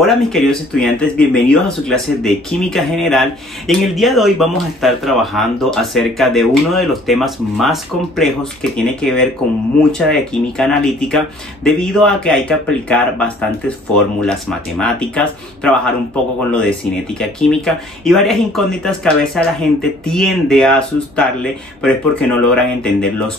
Hola mis queridos estudiantes, bienvenidos a su clase de Química General. En el día de hoy vamos a estar trabajando acerca de uno de los temas más complejos que tiene que ver con mucha de química analítica, debido a que hay que aplicar bastantes fórmulas matemáticas, trabajar un poco con lo de cinética química y varias incógnitas que a veces a la gente tiende a asustarle, pero es porque no logran entender los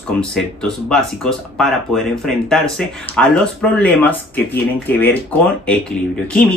conceptos básicos para poder enfrentarse a los problemas que tienen que ver con equilibrio químico,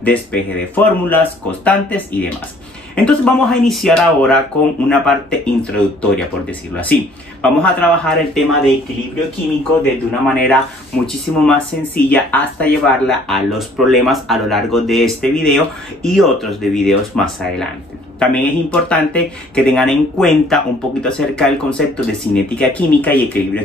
despeje de fórmulas, constantes y demás. Entonces vamos a iniciar ahora con una parte introductoria, por decirlo así. Vamos a trabajar el tema de equilibrio químico desde una manera muchísimo más sencilla hasta llevarla a los problemas a lo largo de este video y otros de videos más adelante. También es importante que tengan en cuenta un poquito acerca del concepto de cinética química y equilibrio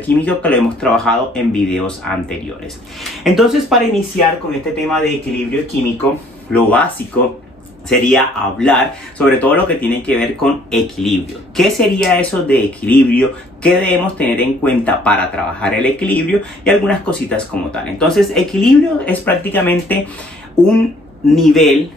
químico, que lo hemos trabajado en videos anteriores. Entonces, para iniciar con este tema de equilibrio químico, lo básico sería hablar sobre todo lo que tiene que ver con equilibrio. ¿Qué sería eso de equilibrio? ¿Qué debemos tener en cuenta para trabajar el equilibrio? Y algunas cositas como tal. Entonces, equilibrio es prácticamente un nivel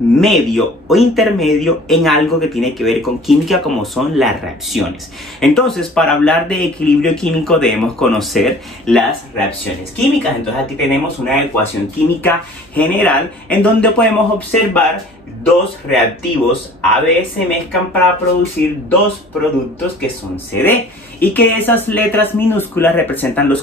medio o intermedio en algo que tiene que ver con química, como son las reacciones. Entonces, para hablar de equilibrio químico debemos conocer las reacciones químicas. Entonces aquí tenemos una ecuación química general en donde podemos observar dos reactivos AB se mezclan para producir dos productos que son CD, y que esas letras minúsculas representan los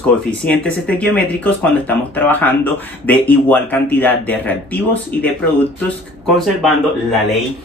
coeficientes estequiométricos cuando estamos trabajando de igual cantidad de reactivos y de productos, conservando la ley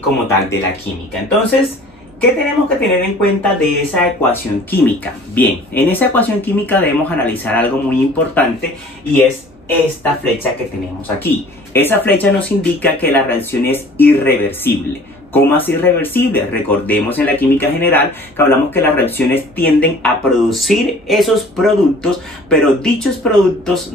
como tal de la química. Entonces, ¿qué tenemos que tener en cuenta de esa ecuación química? Bien, en esa ecuación química debemos analizar algo muy importante, y es esta flecha que tenemos aquí. Esa flecha nos indica que la reacción es irreversible. ¿Cómo es irreversible? Recordemos en la química general que hablamos que las reacciones tienden a producir esos productos, pero dichos productos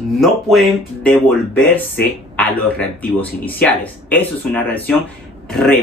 no pueden devolverse a los reactivos iniciales. Eso es una reacción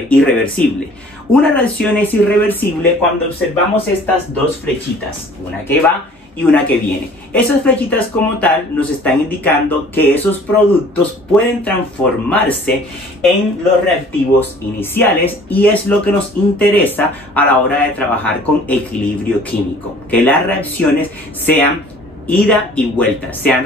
irreversible. Una reacción es irreversible cuando observamos estas dos flechitas, una que va y una que viene. Esas flechitas como tal nos están indicando que esos productos pueden transformarse en los reactivos iniciales, y es lo que nos interesa a la hora de trabajar con equilibrio químico, que las reacciones sean ida y vuelta, sean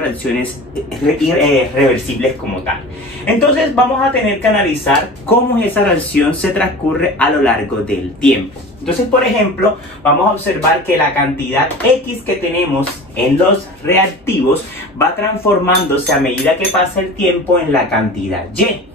reacciones reversibles como tal. Entonces vamos a tener que analizar cómo esa reacción se transcurre a lo largo del tiempo. Entonces, por ejemplo, vamos a observar que la cantidad X que tenemos en los reactivos va transformándose a medida que pasa el tiempo en la cantidad Y.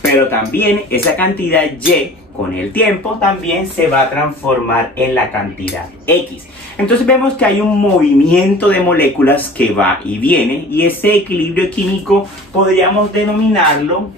Pero también esa cantidad Y con el tiempo también se va a transformar en la cantidad X. Entonces vemos que hay un movimiento de moléculas que va y viene, y ese equilibrio químico podríamos denominarlo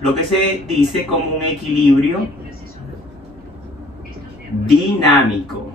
lo que se dice como un equilibrio dinámico.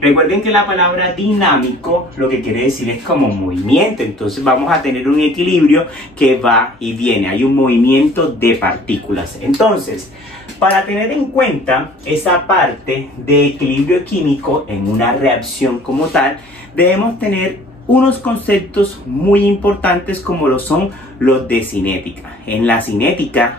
Recuerden que la palabra dinámico lo que quiere decir es como movimiento. Entonces vamos a tener un equilibrio que va y viene, hay un movimiento de partículas. Entonces, para tener en cuenta esa parte de equilibrio químico en una reacción como tal, debemos tener unos conceptos muy importantes, como lo son los de cinética. En la cinética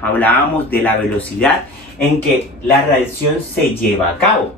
hablábamos de la velocidad en que la reacción se lleva a cabo.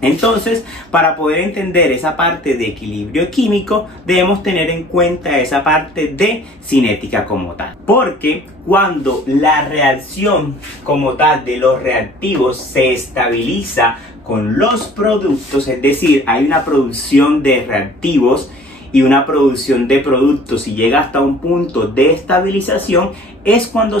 Entonces, para poder entender esa parte de equilibrio químico, debemos tener en cuenta esa parte de cinética como tal. Porque cuando la reacción como tal de los reactivos se estabiliza con los productos, es decir, hay una producción de reactivos y una producción de productos y llega hasta un punto de estabilización, es cuando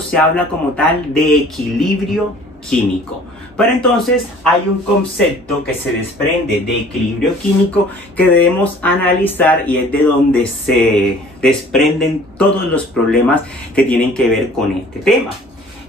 se habla como tal de equilibrio químico. Pero entonces hay un concepto que se desprende de equilibrio químico que debemos analizar, y es de donde se desprenden todos los problemas que tienen que ver con este tema.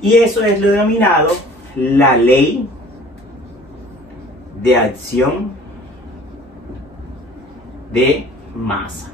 Y eso es lo denominado la ley de acción de masa.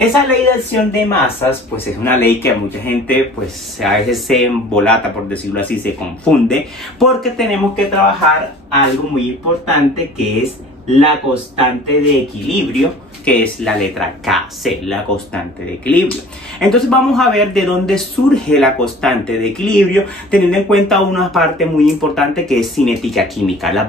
Esa ley de acción de masas, pues es una ley que a mucha gente, pues a veces se embolata, por decirlo así, se confunde, porque tenemos que trabajar algo muy importante, que es la constante de equilibrio, que es la letra KC, la constante de equilibrio. Entonces vamos a ver de dónde surge la constante de equilibrio, teniendo en cuenta una parte muy importante que es cinética química, las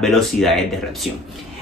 velocidades de reacción.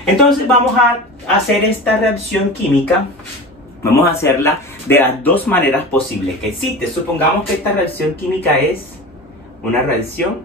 Entonces vamos a hacer esta reacción química, vamos a hacerla de las dos maneras posibles que existe. Supongamos que esta reacción química es una reacción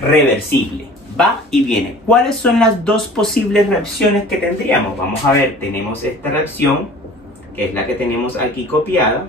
reversible. Va y viene. ¿Cuáles son las dos posibles reacciones que tendríamos? Vamos a ver, tenemos esta reacción, que es la que tenemos aquí copiada.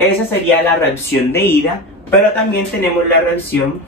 Esa sería la reacción de ida, pero también tenemos la reacción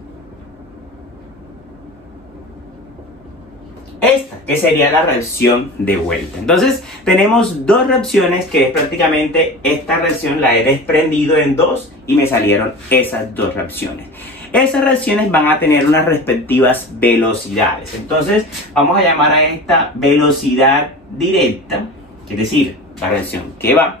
esta, que sería la reacción de vuelta. Entonces tenemos dos reacciones, que es prácticamente esta reacción la he desprendido en dos y me salieron esas dos reacciones. Esas reacciones van a tener unas respectivas velocidades. Entonces vamos a llamar a esta velocidad directa, es decir, la reacción que va,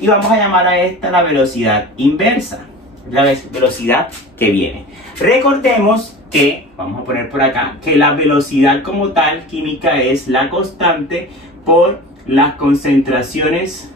y vamos a llamar a esta la velocidad inversa, la velocidad que viene. Recordemos que, vamos a poner por acá, que la velocidad como tal química es la constante por las concentraciones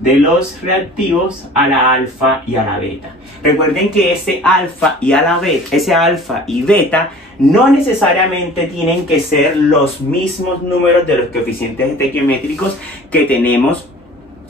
de los reactivos a la alfa y a la beta. Recuerden que ese alfa y beta no necesariamente tienen que ser los mismos números de los coeficientes estequiométricos que tenemos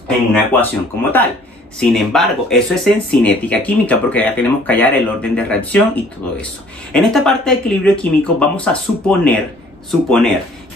en una ecuación como tal. Sin embargo, eso es en cinética química, porque ya tenemos que hallar el orden de reacción y todo eso. En esta parte de equilibrio químico vamos a suponer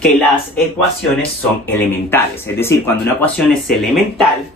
que las ecuaciones son elementales. Es decir, cuando una ecuación es elemental,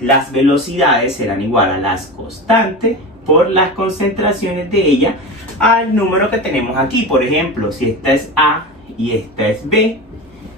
las velocidades serán igual a las constantes por las concentraciones de ella al número que tenemos aquí. Por ejemplo, si esta es A y esta es B,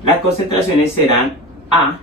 las concentraciones serán A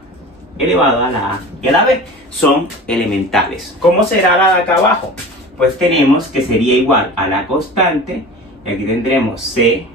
elevado a la A y a la B. Son elementales. ¿Cómo será la de acá abajo? Pues tenemos que sería igual a la constante, y aquí tendremos C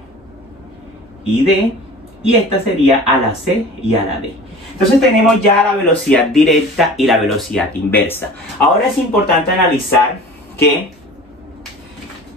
y D, y esta sería a la C y a la D. Entonces tenemos ya la velocidad directa y la velocidad inversa. Ahora es importante analizar que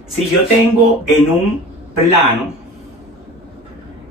si yo tengo en un plano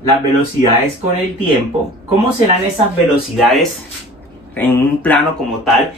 las velocidades con el tiempo, ¿cómo serán esas velocidades en un plano como tal?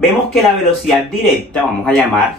Vemos que la velocidad directa, vamos a llamar,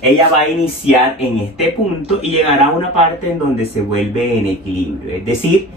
ella va a iniciar en este punto y llegará a una parte en donde se vuelve en equilibrio. Es decir,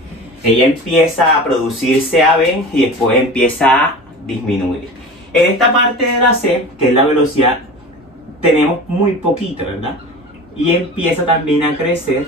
ella empieza a producirse AB y después empieza a disminuir. En esta parte de la C, que es la velocidad, tenemos muy poquita, ¿verdad? Y empieza también a crecer.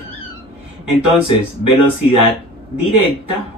Entonces, velocidad directa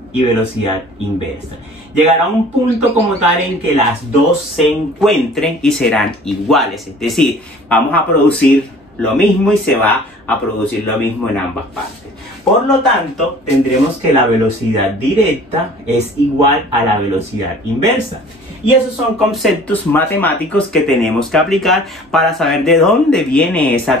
y velocidad inversa. Llegará a un punto como tal en que las dos se encuentren y serán iguales. Es decir, vamos a producir lo mismo y se va a producir lo mismo en ambas partes. Por lo tanto, tendremos que la velocidad directa es igual a la velocidad inversa. Y esos son conceptos matemáticos que tenemos que aplicar para saber de dónde viene esa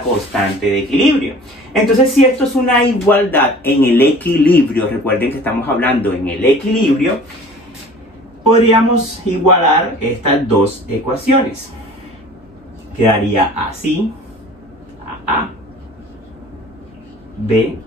constante de equilibrio. Entonces, si esto es una igualdad en el equilibrio, recuerden que estamos hablando en el equilibrio, podríamos igualar estas dos ecuaciones. Quedaría así, a B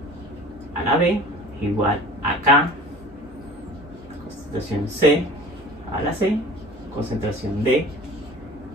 a la B igual a K, concentración C a la C, concentración D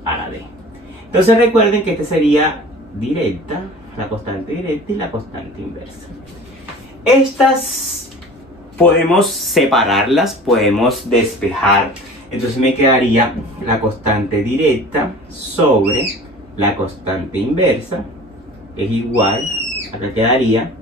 a la D. Entonces recuerden que esta sería directa, la constante directa y la constante inversa. Estas podemos separarlas, podemos despejar. Entonces me quedaría la constante directa sobre la constante inversa es igual, acá quedaría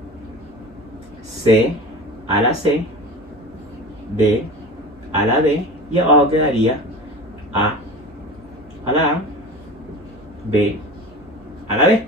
C a la C, D a la D, y abajo quedaría A a la A, B a la B.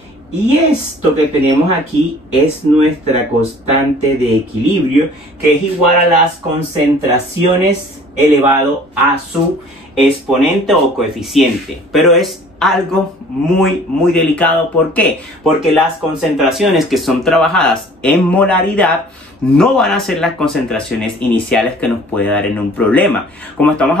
Y esto que tenemos aquí es nuestra constante de equilibrio, que es igual a las concentraciones elevado a su exponente o coeficiente, pero es algo muy delicado. ¿Por qué? Porque las concentraciones que son trabajadas en molaridad no van a ser las concentraciones iniciales que nos puede dar en un problema. Como estamos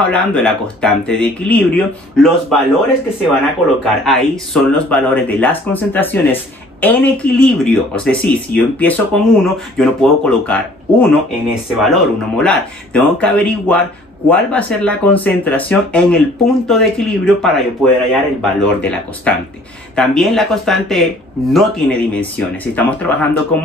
hablando de la constante de equilibrio, los valores que se van a colocar ahí son los valores de las concentraciones en equilibrio. Es decir, si yo empiezo con 1, yo no puedo colocar 1 en ese valor, 1 molar. Tengo que averiguar cuál va a ser la concentración en el punto de equilibrio para yo poder hallar el valor de la constante. También la constante no tiene dimensiones. Si estamos trabajando con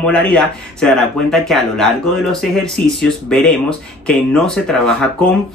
molaridad, se dará cuenta que a lo largo de los ejercicios veremos que no se trabaja con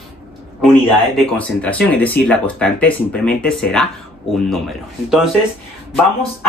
unidades de concentración, es decir, la constante simplemente será un número. Entonces vamos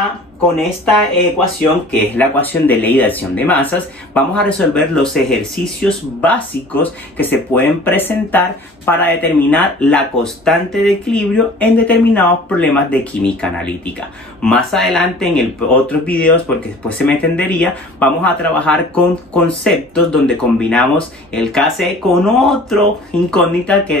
con esta ecuación, que es la ecuación de ley de acción de masas, vamos a resolver los ejercicios básicos que se pueden presentar para determinar la constante de equilibrio en determinados problemas de química analítica. Más adelante en otros videos, porque después se me entendería, vamos a trabajar con conceptos donde combinamos el KC con otro incógnita que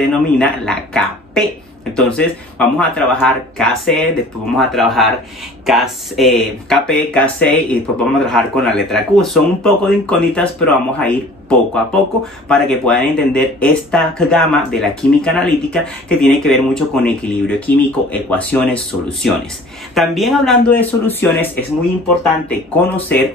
denomina la KP. Entonces vamos a trabajar KC, después vamos a trabajar KP, KC y después vamos a trabajar con la letra Q. Son un poco de incógnitas, pero vamos a ir poco a poco para que puedan entender esta gama de la química analítica que tiene que ver mucho con equilibrio químico, ecuaciones, soluciones. También hablando de soluciones, es muy importante conocer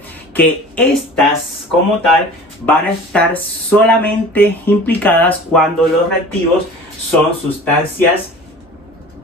que estas como tal van a estar solamente implicadas cuando los reactivos son sustancias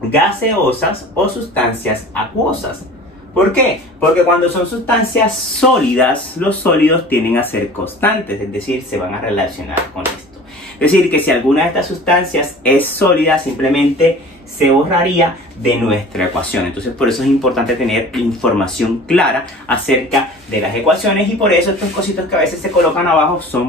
gaseosas o sustancias acuosas. ¿Por qué? Porque cuando son sustancias sólidas, los sólidos tienden a ser constantes, es decir, se van a relacionar con esto. Es decir, que si alguna de estas sustancias es sólida, simplemente se borraría de nuestra ecuación. Entonces, por eso es importante tener información clara acerca de las ecuaciones, y por eso estos cositos que a veces se colocan abajo son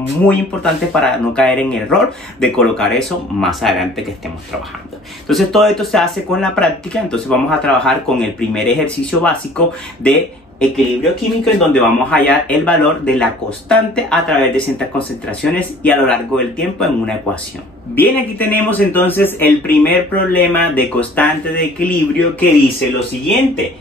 muy importantes para no caer en el error de colocar eso más adelante que estemos trabajando. Entonces, todo esto se hace con la práctica. Entonces, vamos a trabajar con el primer ejercicio básico de equilibrio químico, en donde vamos a hallar el valor de la constante a través de ciertas concentraciones y a lo largo del tiempo en una ecuación. Bien, aquí tenemos entonces el primer problema de constante de equilibrio, que dice lo siguiente: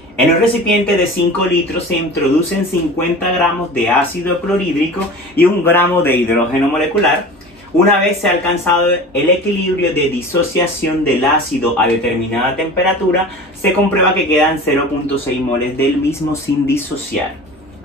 en un recipiente de 5 litros se introducen 50 gramos de ácido clorhídrico y 1 gramo de hidrógeno molecular. Una vez se ha alcanzado el equilibrio de disociación del ácido a determinada temperatura, se comprueba que quedan 0.6 moles del mismo sin disociar.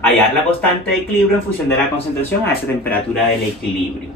Hallar la constante de equilibrio en función de la concentración a esa temperatura del equilibrio.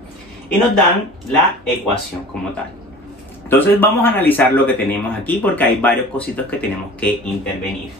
Y nos dan la ecuación como tal. Entonces vamos a analizar lo que tenemos aquí, porque hay varios cositos que tenemos que intervenir.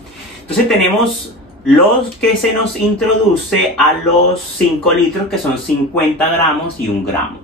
Entonces tenemos los que se nos introduce a los 5 litros, que son 50 gramos y 1 gramo.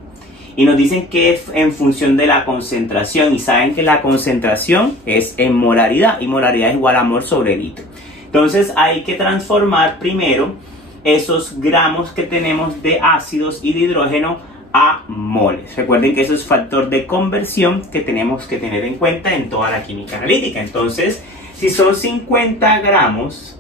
Y nos dicen que es en función de la concentración, y saben que la concentración es en molaridad, y molaridad es igual a mol sobre litro. Entonces hay que transformar primero esos gramos que tenemos de ácidos y de hidrógeno a moles. Recuerden que eso es factor de conversión que tenemos que tener en cuenta en toda la química analítica. Entonces, si son 50 gramos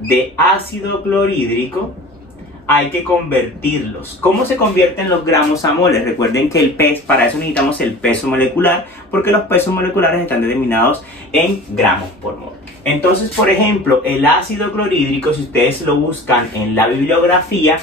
de ácido clorhídrico, hay que convertirlos. ¿Cómo se convierten los gramos a moles? Recuerden que el peso, para eso necesitamos el peso molecular, porque los pesos moleculares están determinados en gramos por mol. Entonces, por ejemplo, el ácido clorhídrico, si ustedes lo buscan en la bibliografía,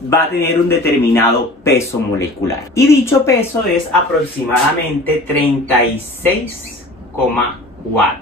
va a tener un determinado peso molecular. Y dicho peso es aproximadamente 36,4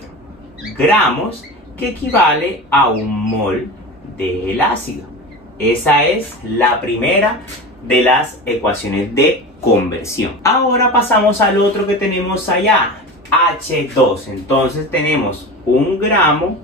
gramos, que equivale a 1 mol del ácido. Esa es la primera de las ecuaciones de conversión. Ahora pasamos al otro que tenemos allá, H2. Entonces tenemos 1 gramo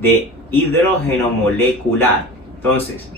de hidrógeno molecular. Entonces,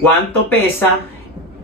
¿cuánto pesa?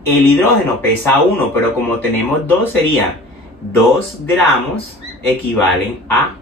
El hidrógeno pesa 1, pero como tenemos 2, serían 2 gramos equivalen a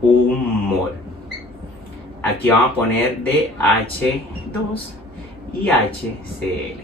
1 mol. Aquí vamos a poner de H2 y HCl.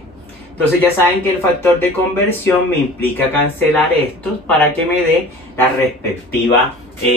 Entonces ya saben que el factor de conversión me implica cancelar estos para que me dé la respectiva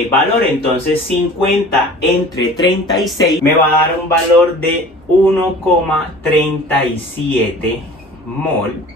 valor. Entonces 50 entre 36 me va a dar un valor de 1,37 mol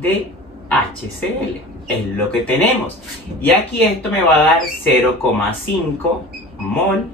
de HCl. es lo que tenemos. Y aquí esto me va a dar 0,5 mol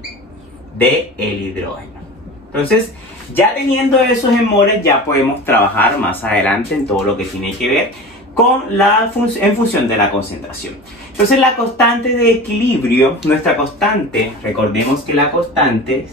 de el hidrógeno. Entonces, ya teniendo esos en moles, ya podemos trabajar más adelante en todo lo que tiene que ver con en función de la concentración. Entonces, la constante de equilibrio, nuestra constante, recordemos que la constante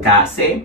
Kc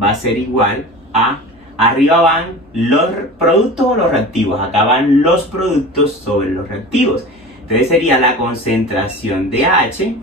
va a ser igual a, arriba van los productos o los reactivos, acá van los productos sobre los reactivos. Entonces sería la concentración de H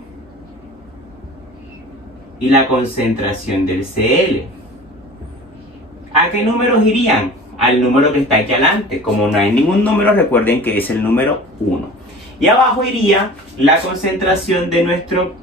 y la concentración del Cl. ¿A qué números irían? Al número que está aquí adelante. Como no hay ningún número, recuerden que es el número 1. Y abajo iría la concentración de nuestro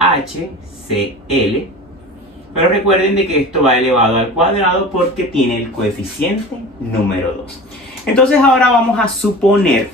HCl. Pero recuerden de que esto va elevado al cuadrado porque tiene el coeficiente número 2. Entonces ahora vamos a suponer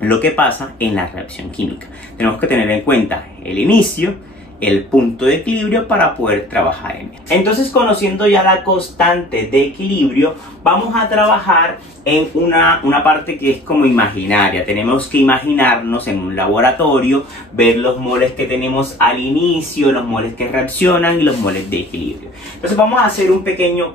lo que pasa en la reacción química. Tenemos que tener en cuenta el inicio, el punto de equilibrio para poder trabajar en él. Entonces, conociendo ya la constante de equilibrio, vamos a trabajar en una parte que es como imaginaria. Tenemos que imaginarnos en un laboratorio, ver los moles que tenemos al inicio, los moles que reaccionan y los moles de equilibrio. Entonces vamos a hacer un pequeño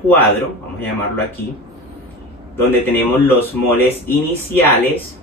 cuadro, vamos a llamarlo aquí, donde tenemos los moles iniciales,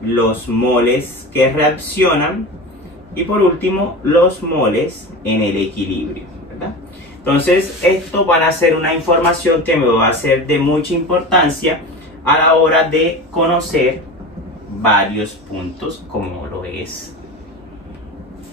los moles que reaccionan y por último los moles en el equilibrio, ¿verdad? Entonces esto van a ser una información que me va a ser de mucha importancia a la hora de conocer varios puntos, como lo es.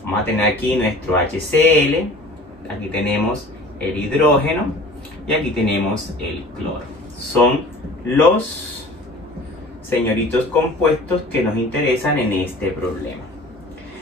Vamos a tener aquí nuestro HCl, aquí tenemos el hidrógeno y aquí tenemos el cloro. Son los señoritos compuestos que nos interesan en este problema.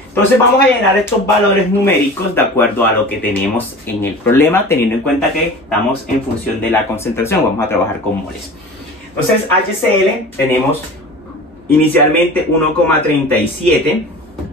Entonces vamos a llenar estos valores numéricos de acuerdo a lo que tenemos en el problema, teniendo en cuenta que estamos en función de la concentración, vamos a trabajar con moles. Entonces HCl tenemos inicialmente 1,37,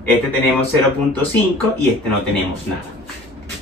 este tenemos 0,5 y este no tenemos nada.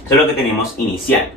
Eso es lo que tenemos inicial.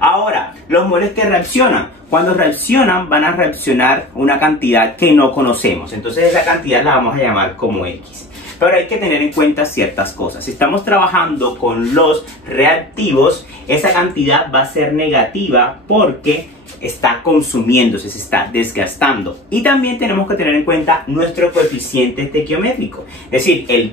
Ahora, los moles que reaccionan, cuando reaccionan van a reaccionar una cantidad que no conocemos, entonces esa cantidad la vamos a llamar como X. Pero hay que tener en cuenta ciertas cosas. Si estamos trabajando con los reactivos, esa cantidad va a ser negativa porque está consumiéndose, se está desgastando. Y también tenemos que tener en cuenta nuestro coeficiente estequiométrico, es decir, el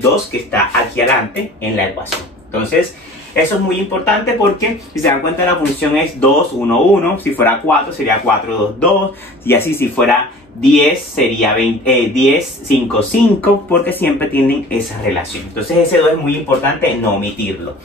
2 que está aquí adelante en la ecuación. Entonces, eso es muy importante porque si se dan cuenta la función es 2, 1, 1. Si fuera 4 sería 4, 2, 2. Y así si fuera 10 sería 10, 5, 5, porque siempre tienen esa relación. Entonces ese 2 es muy importante no omitirlo.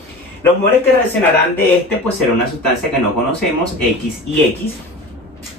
Los moles que reaccionarán de este pues será una sustancia que no conocemos, X y X,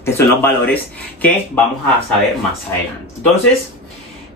que son los valores que vamos a saber más adelante. Entonces,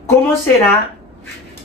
¿cómo será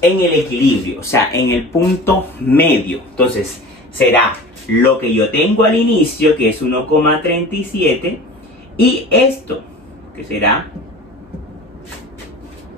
en el equilibrio? O sea, en el punto medio. Entonces, será lo que yo tengo al inicio, que es 1,37, y esto, que será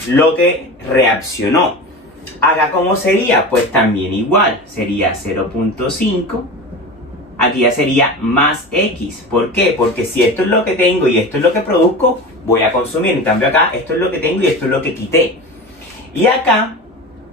lo que reaccionó. Acá, ¿cómo sería? Pues también igual, sería 0,5. Aquí ya sería más X. ¿Por qué? Porque si esto es lo que tengo y esto es lo que produzco, voy a consumir. En cambio acá, esto es lo que tengo y esto es lo que quité. Y acá,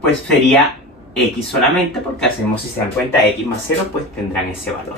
pues sería X solamente, porque hacemos, si se dan cuenta, X más 0, pues tendrán ese valor.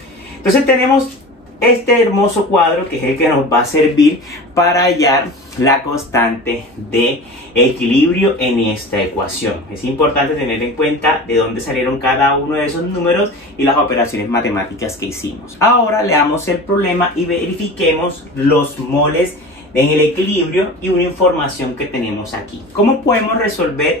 Entonces tenemos este hermoso cuadro que es el que nos va a servir para hallar la constante de equilibrio en esta ecuación. Es importante tener en cuenta de dónde salieron cada uno de esos números y las operaciones matemáticas que hicimos. Ahora leamos el problema y verifiquemos los moles en el equilibrio y una información que tenemos aquí. ¿Cómo podemos resolver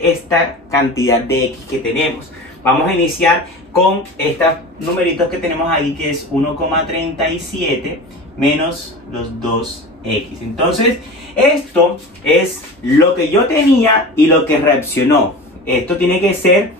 esta cantidad de X que tenemos? Vamos a iniciar con estos numeritos que tenemos ahí, que es 1,37 menos los 2X. Entonces, esto es lo que yo tenía y lo que reaccionó. Esto tiene que ser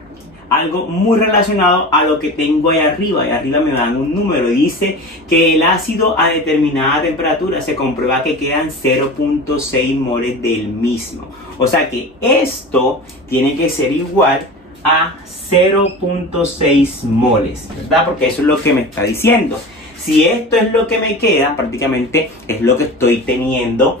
algo muy relacionado a lo que tengo ahí arriba. Ahí arriba me dan un número. Dice que el ácido a determinada temperatura se comprueba que quedan 0,6 moles del mismo. O sea que esto tiene que ser igual a 0,6 moles, ¿verdad? Porque eso es lo que me está diciendo. Si esto es lo que me queda, prácticamente es lo que estoy teniendo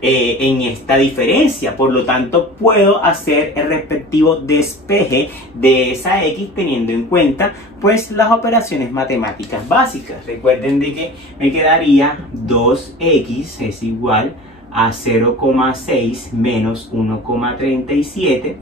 en esta diferencia. Por lo tanto, puedo hacer el respectivo despeje de esa X teniendo en cuenta pues las operaciones matemáticas básicas. Recuerden de que me quedaría 2X es igual a 0,6 menos 1,37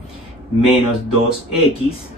menos 2X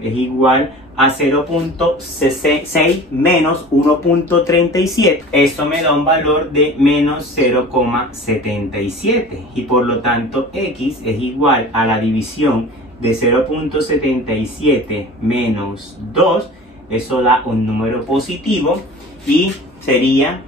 es igual a 0.6 menos 1.37. Esto me da un valor de menos 0,77 y por lo tanto X es igual a la división de 0.77 menos 2. Eso da un número positivo y sería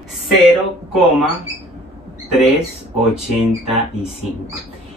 0,385.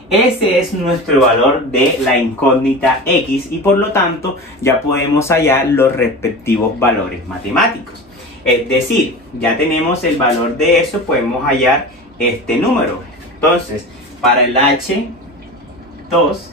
Ese es nuestro valor de la incógnita X y por lo tanto ya podemos hallar los respectivos valores matemáticos. Es decir, ya tenemos el valor de eso, podemos hallar este número. Entonces, para el H2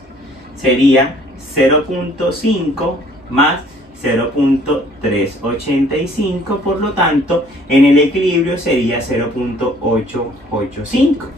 sería 0.5 más 0.385, por lo tanto en el equilibrio sería 0.885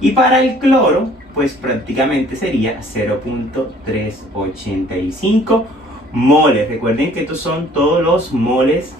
y para el cloro pues prácticamente sería 0.385 moles. Recuerden que estos son todos los moles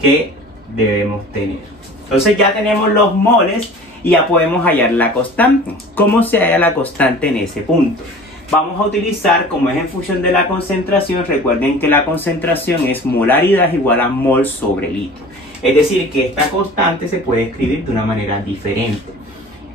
que debemos tener. Entonces ya tenemos los moles y ya podemos hallar la constante. ¿Cómo se halla la constante en ese punto? Vamos a utilizar, como es en función de la concentración, recuerden que la concentración es molaridad igual a mol sobre litro. Es decir, que esta constante se puede escribir de una manera diferente.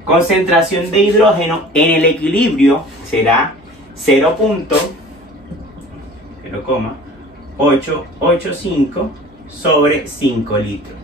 Concentración de hidrógeno en el equilibrio será 0.885 sobre 5 litros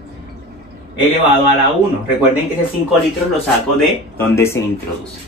elevado a la 1. Recuerden que ese 5 litros lo saco de donde se introduce.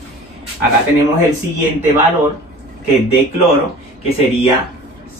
Acá tenemos el siguiente valor, que es de cloro, que sería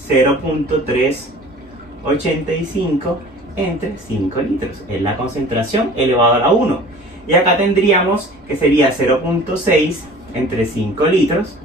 0.385 entre 5 litros. Es la concentración elevado a la 1. Y acá tendríamos que sería 0.6 entre 5 litros.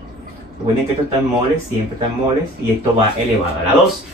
Recuerden que esto está en moles, siempre está en moles, y esto va elevado a la 2.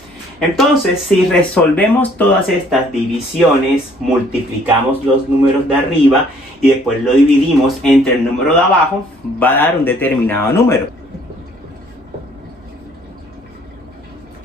Entonces, si resolvemos todas estas divisiones, multiplicamos los números de arriba y después lo dividimos entre el número de abajo, va a dar un determinado número.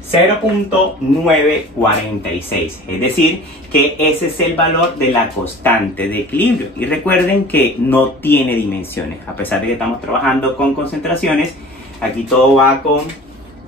0.946, es decir, que ese es el valor de la constante de equilibrio. Y recuerden que no tiene dimensiones, a pesar de que estamos trabajando con concentraciones, aquí todo va con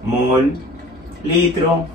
mol, litro,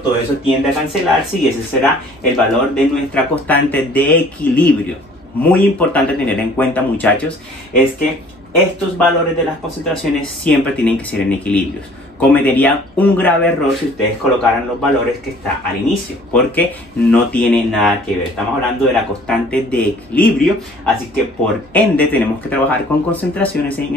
todo eso tiende a cancelarse y ese será el valor de nuestra constante de equilibrio. Muy importante tener en cuenta, muchachos, es que estos valores de las concentraciones siempre tienen que ser en equilibrios. Cometerían un grave error si ustedes colocaran los valores que está al inicio, porque no tiene nada que ver. Estamos hablando de la constante de equilibrio, así que por ende tenemos que trabajar con concentraciones en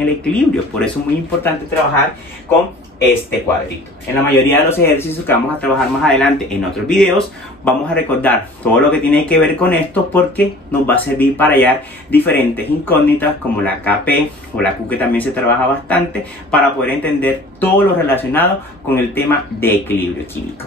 el equilibrio. Por eso es muy importante trabajar con este cuadrito. En la mayoría de los ejercicios que vamos a trabajar más adelante en otros videos, vamos a recordar todo lo que tiene que ver con esto, porque nos va a servir para hallar diferentes incógnitas como la KP o la Q, que también se trabaja bastante, para poder entender todo lo relacionado con el tema de equilibrio químico.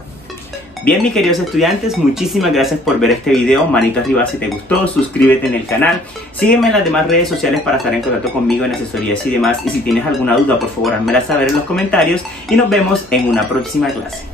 Bien, mis queridos estudiantes, muchísimas gracias por ver este video. Manito arriba si te gustó, suscríbete en el canal, sígueme en las demás redes sociales para estar en contacto conmigo en asesorías y demás, y si tienes alguna duda por favor házmela saber en los comentarios y nos vemos en una próxima clase.